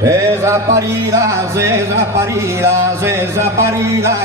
Desaparida,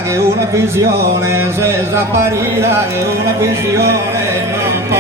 che una visione, desaparida, che una visione, non può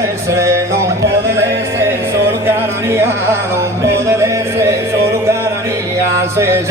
essere, non può essere solo Canania, non può essere solo Canania, se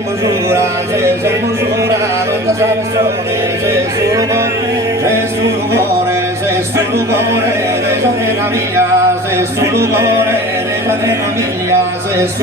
hermosura, non te sabes sole, se su rumore, de esa nena mía, se su rumore, de esa nena mía, se su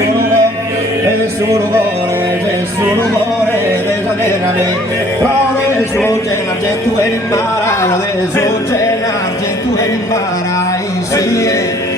rumore, de esa nena mía, proprio del succe l'argento e l'imbara, del succe l'argento e l'imbara, insiero,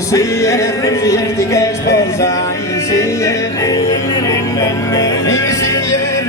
sienti che sposa,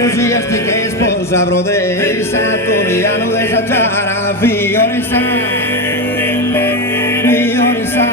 sienti che sposa, brodessa, Toriano de Sachara, fioresa,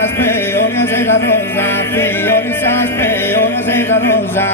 speonia se la rosa, fioresa, speonia se la rosa,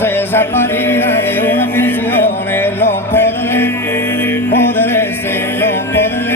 desaparida de una visione, non poder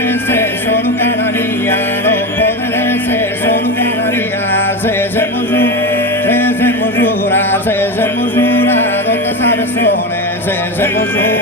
essere solo Canania, non poder essere solo Canania, se hermosura, donde sabe sole, se hermosura,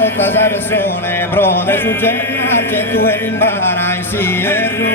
donde sabe sole, brode su cena, che tu l'imbara, insiero,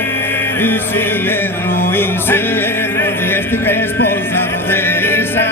siesti che sposa, Rodessa,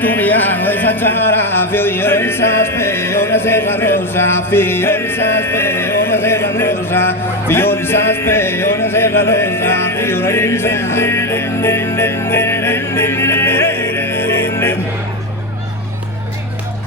Toriano de Sachara, fioresa, speonia se la rosa, fioresa, speonia se la rosa, fioresa.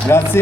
Grazie.